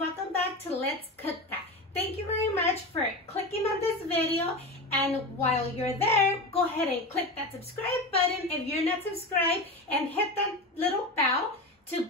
welcome back to Let's Cook That. Thank you very much for clicking on this video, and while you're there, go ahead and click that subscribe button if you're not subscribed, and hit that little bell to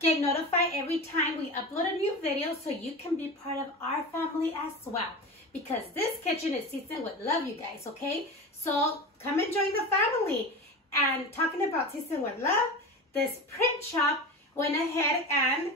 get notified every time we upload a new video so you can be part of our family as well, because this kitchen is seasoned with love, you guys, okay? So come and join the family. And talking about seasoned with love, this print shop went ahead and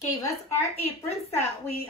gave us our aprons that we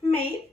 made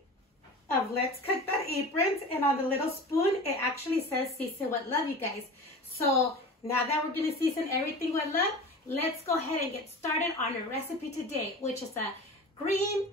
of Let's Cook That aprons, and on the little spoon it actually says season with love, you guys. So now that we're gonna season everything with love, let's go ahead and get started on our recipe today, which is a green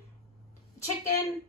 chicken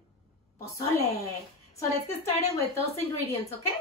pozole. So let's get started with those ingredients, okay?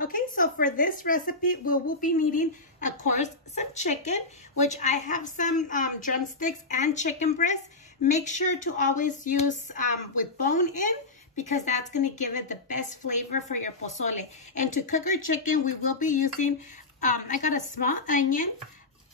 Okay, so for this recipe, we will be needing, of course, some chicken, which I have some drumsticks and chicken breast. Make sure to always use with bone in, because that's going to give it the best flavor for your pozole. And to cook our chicken, we will be using, I got a small onion,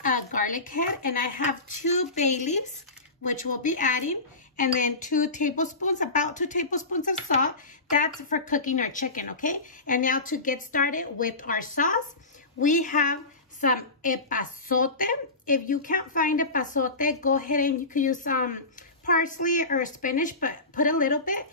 a garlic head, and I have 2 bay leaves, which we'll be adding. And then about 2 tablespoons of salt. That's for cooking our chicken, okay? And now to get started with our sauce, we have some Epazote. If you can't find Epazote, go ahead and you can use some parsley or spinach, but put a little bit.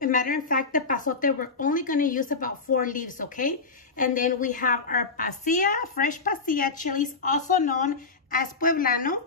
As a matter of fact, the Epazote, we're only going to use about 4 leaves, okay? And then we have our pasilla, fresh pasilla chilies, also known as poblano.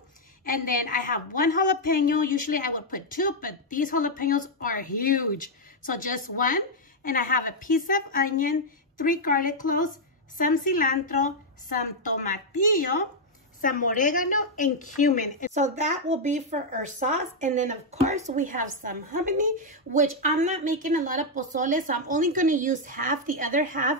And then I have 1 jalapeno. Usually I would put 2, but these jalapenos are huge. So just 1. And I have a piece of onion, 3 garlic cloves, some cilantro, some tomatillo, some oregano, and cumin. So that will be for our sauce. And then of course we have some hominy, which I'm not making a lot of pozole, so I'm only going to use half. The other half,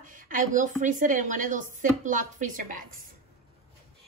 I will freeze it in one of those Ziploc freezer bags.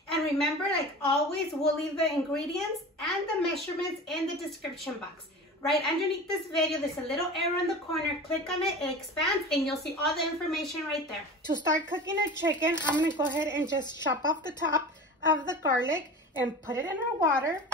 And remember, like always, we'll leave the ingredients and the measurements in the description box. Right underneath this video, there's a little arrow in the corner. Click on it, it expands, and you'll see all the information right there. To start cooking our chicken, I'm going to go ahead and just chop off the top of the garlic and put it in our water.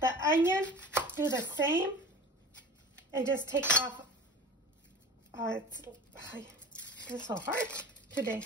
The onion, do the same, and just take off. It's so hard today.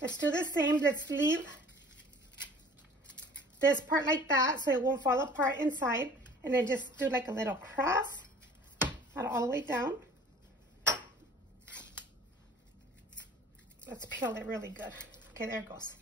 Let's do the same. Let's leave this part like that so it won't fall apart inside, and then just do like a little cross, not all the way down. Let's peel it really good. Okay, there it goes.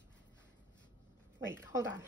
Wait, hold on.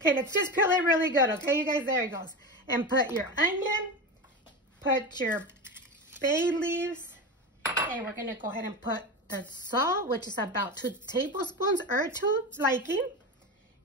Okay, let's just peel it really good, okay, you guys? There it goes. And put your onion, put your bay leaves, and we're gonna go ahead and put the salt, which is about 2 tablespoons or 2 liking.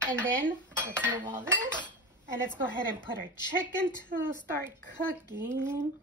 And then let's move all this, and let's go ahead and put our chicken to start cooking.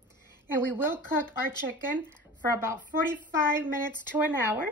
And we will cook our chicken for about 45 minutes to an hour.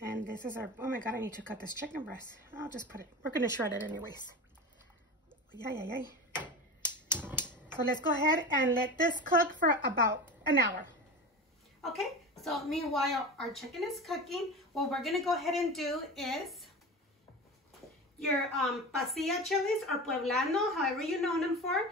And this is our, oh my God, I need to cut this chicken breast. I'll just put it, we're gonna shred it anyways. Yay. So let's go ahead and let this cook for about an hour. Okay, so meanwhile our chicken is cooking, what we're gonna go ahead and do is your pasilla chilies or poblano, however you know them for,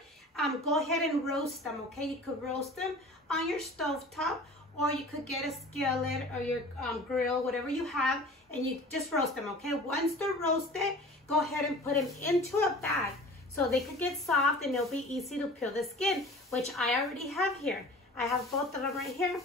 go ahead and roast them, okay? You could roast them on your stove top, or you could get a skillet or your grill, whatever you have, and you just roast them, okay? Once they're roasted, go ahead and put them into a bag so they could get soft and they'll be easy to peel the skin, which I already have here. I have both of them right here.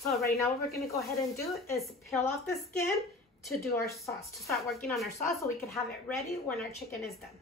So right now what we're gonna go ahead and do is peel off the skin to do our sauce, to start working on our sauce so we can have it ready when our chicken is done.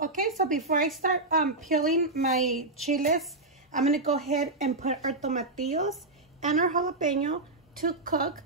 Okay, so before I start peeling my chiles, I'm gonna go ahead and put our tomatillos and our jalapeño to cook.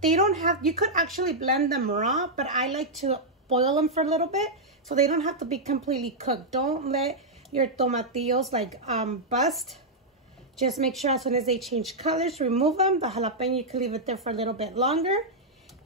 They don't have, you could actually blend them raw, but I like to boil them for a little bit so they don't have to be completely cooked. Don't let your tomatillos like bust. Just make sure as soon as they change colors, remove them. The jalapeno, you can leave it there for a little bit longer.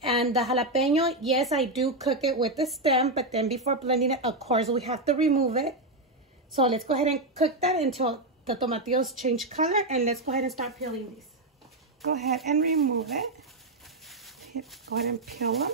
And the jalapeno, yes, I do cook it with the stem, but then before blending it, of course, we have to remove it. So let's go ahead and cook that until the tomatillos change color, and let's go ahead and start peeling these. Go ahead and remove it. Go ahead and peel them.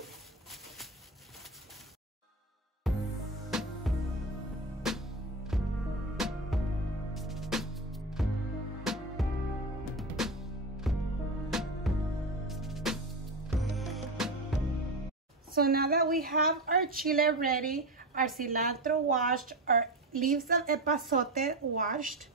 So now that we have our chile ready, our cilantro washed, our leaves of epazote washed,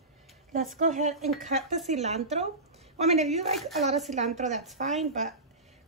let's go ahead and cut the cilantro. Well, I mean, if you like a lot of cilantro, that's fine, but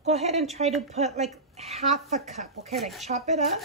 go ahead and try to put like half a cup, okay? Like chop it up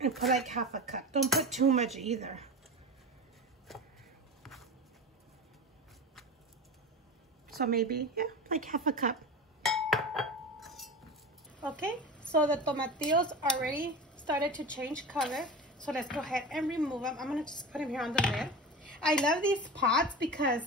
and put like half a cup. Don't put too much either. So maybe, yeah, like half a cup. Okay, so the tomatillos already started to change color. So let's go ahead and remove them. I'm gonna just put them here on the lid. I love these pots because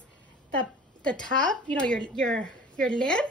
the top, you know, your lid,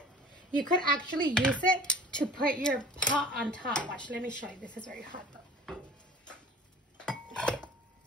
you could actually use it to put your pot on top. Watch, let me show you. This is very hot though.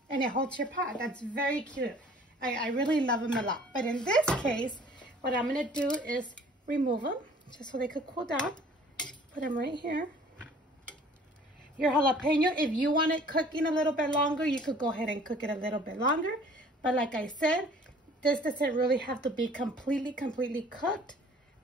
And it holds your pot. That's very cute. I really love them a lot. But in this case, what I'm gonna do is remove them just so they could cool down. Put them right here. Your jalapeno, if you want it cooking a little bit longer, you could go ahead and cook it a little bit longer. But like I said, this doesn't really have to be completely cooked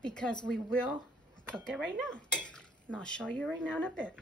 because we will cook it right now. And I'll show you right now in a bit.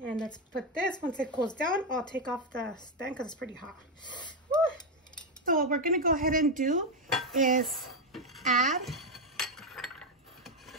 And let's put this, once it cools down, I'll take off the stand because it's pretty hot. Woo. So what we're gonna go ahead and do is add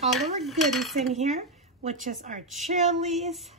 all of our goodies in here, which is our chilies,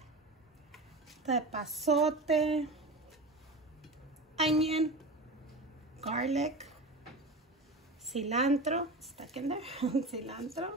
the epazote, onion, garlic, cilantro, stuck in there, cilantro.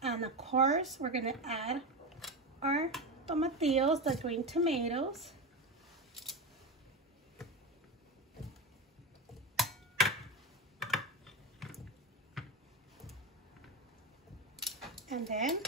And of course, we're gonna add our tomatillos, the green tomatoes. And then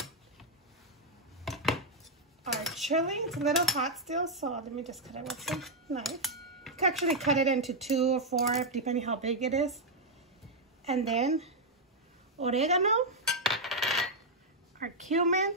our chili. It's a little hot still, so let me just cut it with some knife. You can actually cut it into 2 or 4, depending how big it is. And then oregano, our cumin.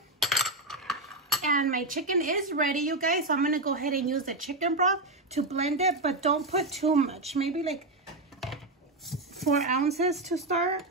And my chicken is ready, you guys, so I'm gonna go ahead and use the chicken broth to blend it, but don't put too much. Maybe like 4 ounces to start.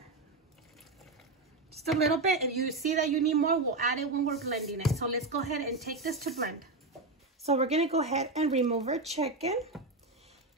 Just a little bit. If you see that you need more, we'll add it when we're blending it. So let's go ahead and take this to blend. So we're gonna go ahead and remove our chicken.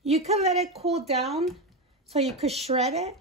You can let it cool down so you could shred it.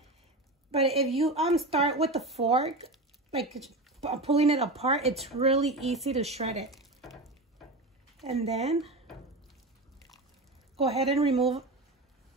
But if you start with the fork, like pulling it apart, it's really easy to shred it. And then go ahead and remove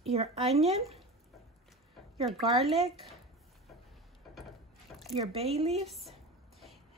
your onion, your garlic, your bay leaves.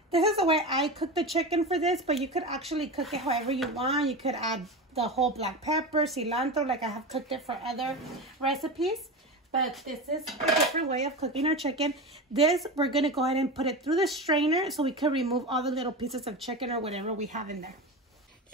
This is the way I cook the chicken for this, but you could actually cook it however you want. You could add the whole black pepper, cilantro, like I have cooked it for other recipes. But this is a different way of cooking our chicken. This, we're gonna go ahead and put it through the strainer so we can remove all the little pieces of chicken or whatever we have in there.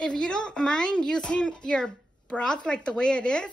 If you don't mind using your broth like the way it is,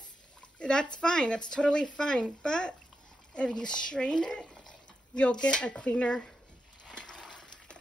that's fine, that's totally fine. But if you strain it, you'll get a cleaner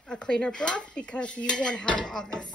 broth because you won't have all this.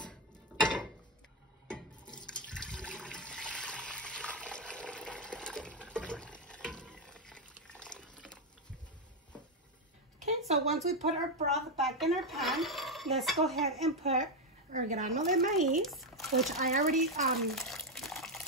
Okay, so once we put our broth back in our pan, let's go ahead and put our grano de maíz, which I already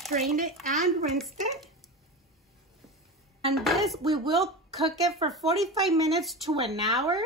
drained it and rinsed it. And this, we will cook it for 45 minutes to an hour.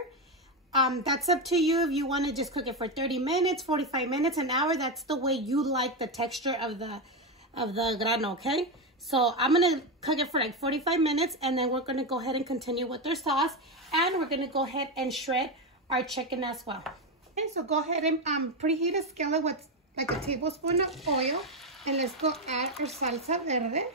That's up to you if you want to just cook it for 30 minutes, 45 minutes, an hour. That's the way you like the texture of the grano, okay? So I'm going to cook it for like 45 minutes, and then we're going to go ahead and continue with our sauce. And we're going to go ahead and shred our chicken as well. Okay, so go ahead and preheat a skillet with like a tablespoon of oil. And let's go add our salsa verde.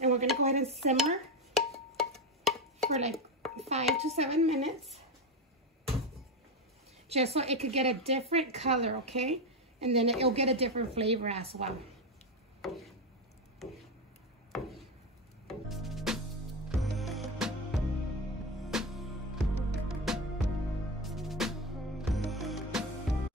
And we're going to go ahead and simmer for like 5 to 7 minutes. Just so it could get a different color, okay? And then it'll get a different flavor as well.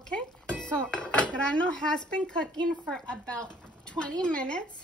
Okay, so our grano has been cooking for about 20 minutes.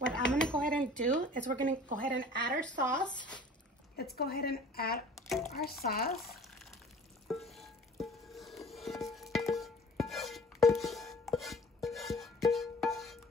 what I'm gonna go ahead and do is we're gonna go ahead and add our sauce. Let's go ahead and add our sauce.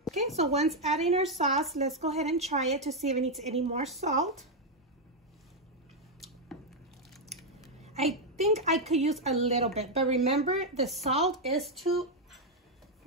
Okay, so once adding our sauce, let's go ahead and try it to see if it needs any more salt. I think I could use a little bit, but remember the salt is to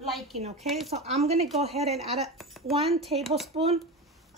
liking, okay? So I'm gonna go ahead and add 1 tablespoon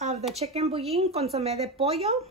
of the chicken bouillon consommé de pollo,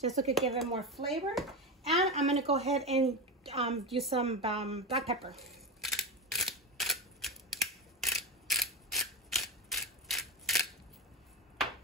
just so it can give it more flavor. And I'm gonna go ahead and use some black pepper.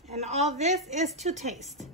And all this is to taste.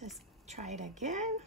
Let's try it again.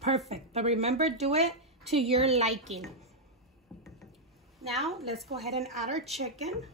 Perfect. But remember, do it to your liking. Now, let's go ahead and add our chicken.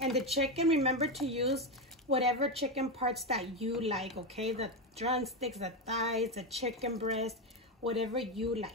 And the chicken, remember to use whatever chicken parts that you like, okay? The drumsticks, the thighs, the chicken breast, whatever you like.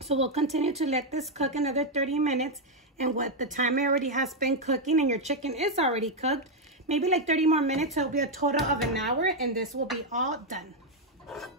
So we'll continue to let this cook another 30 minutes. And what the timer already has been cooking and your chicken is already cooked, maybe like 30 more minutes, so it'll be a total of an hour, and this will be all done.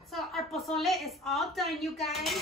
So our pozole is all done, you guys.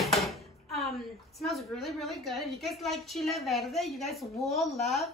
It smells really, really good. If you guys like chile verde, you guys will love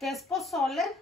this pozole.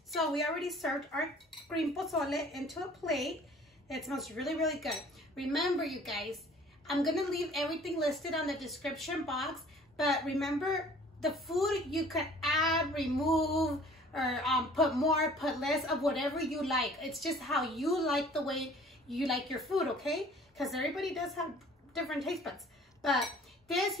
So we already served our green pozole into a plate. It smells really, really good. Remember, you guys, I'm gonna leave everything listed on the description box, but remember, the food you could add, remove, or put more, put less of whatever you like. It's just how you like the way you like your food, okay? Because everybody does have different taste buds. But this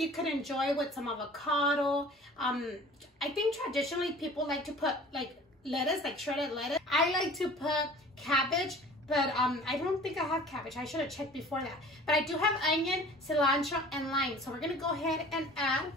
you could enjoy with some avocado. I think traditionally people like to put like lettuce, like shredded lettuce. I like to put cabbage, but I don't think I have cabbage. I should have checked before that. But I do have onion, cilantro, and lime. So we're gonna go ahead and add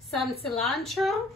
some cilantro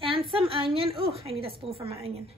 and some onion. Oh, I need a spoon for my onion.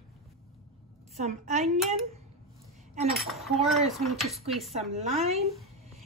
Some onion. And of course, we need to squeeze some lime.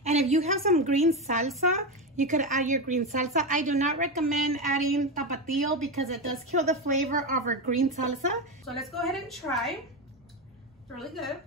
And if you have some green salsa, you could add your green salsa. I do not recommend adding tapatio because it does kill the flavor of our green salsa. So let's go ahead and try. It's really good.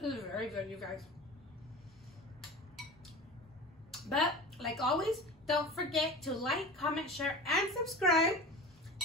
This is very good, you guys. But like always, don't forget to like, comment, share, and subscribe.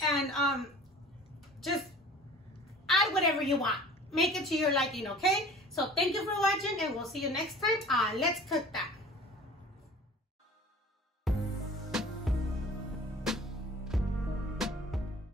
And just add whatever you want. Make it to your liking, okay? So thank you for watching, and we'll see you next time. Let's cook that.